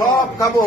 সব খাবো,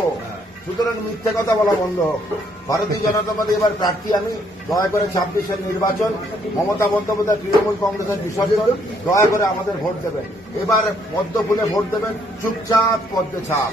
সুতরাং মিথ্যে কথা বলা বন্ধ হোক। ভারতীয় জনতা পার্টি এবার প্রার্থী আমি, দয়া করে 26-এর নির্বাচন, মমতা বন্দ্যোপাধ্যায় তৃণমূল কংগ্রেসের বিসর্জন, দয়া করে আমাদের ভোট দেবেন। এবার পদ্ম ফুলে ভোট দেবেন, চুপচাপ পদ্মে ছাপ।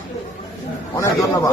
অনেক ধন্যবাদ।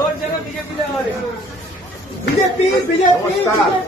বিজেপি বিজেপি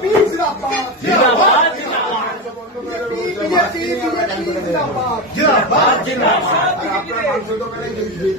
বিজেপি জিন্দাবাদ জিন্দাবাদ বিজেপি বিজেপি জিন্দাবাদ জিন্দাবাদ জিন্দাবাদ। আপনার মাংস দোকানে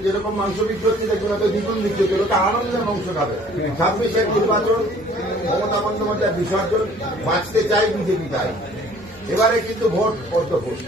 যেরকম মাংস বিক্রি হচ্ছে দেখুন, এত দ্বিগুণ বিক্রি হচ্ছে, ওটা আনন্দের মাংস খাবে। 26-এর নির্বাচন, মমতা বন্দ্যোপাধ্যায় বিসর্জন, বাঁচতে চাই বিজেপি চাই। এবারে কিন্তু ভোট পদ্ম ফুল।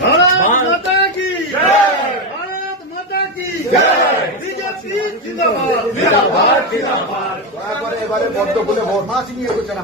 भारत माता की जय, भारत माता की जय, बीजेपी जिंदाबाद जिंदाबाद जिंदाबाद। দয়া করে এবারে পদ্ম ফুলে ভোট। মাছ নিয়ে প্রচার।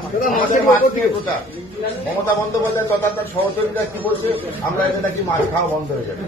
মমতা বন্দ্যোপাধ্যায় তথা তার সহযোগীরা কি বলছে, আমরা এতে নাকি মাছ খাওয়া বন্ধ হয়ে যাবে।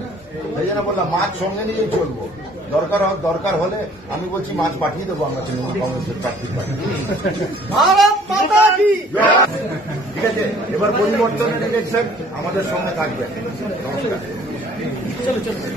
সেই জন্য বললাম মাছ সঙ্গে নিয়েই চলবো। দরকার হলে আমি বলছি মাছ পাঠিয়ে দেবো আমরা তৃণমূল কংগ্রেসের প্রার্থীর পাঠিয়ে। भारत माता की ঠিক আছে, এবার পরিবর্তনের ইলেকশন আমাদের সঙ্গে থাকবে। নমস্কার।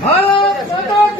भारत माता की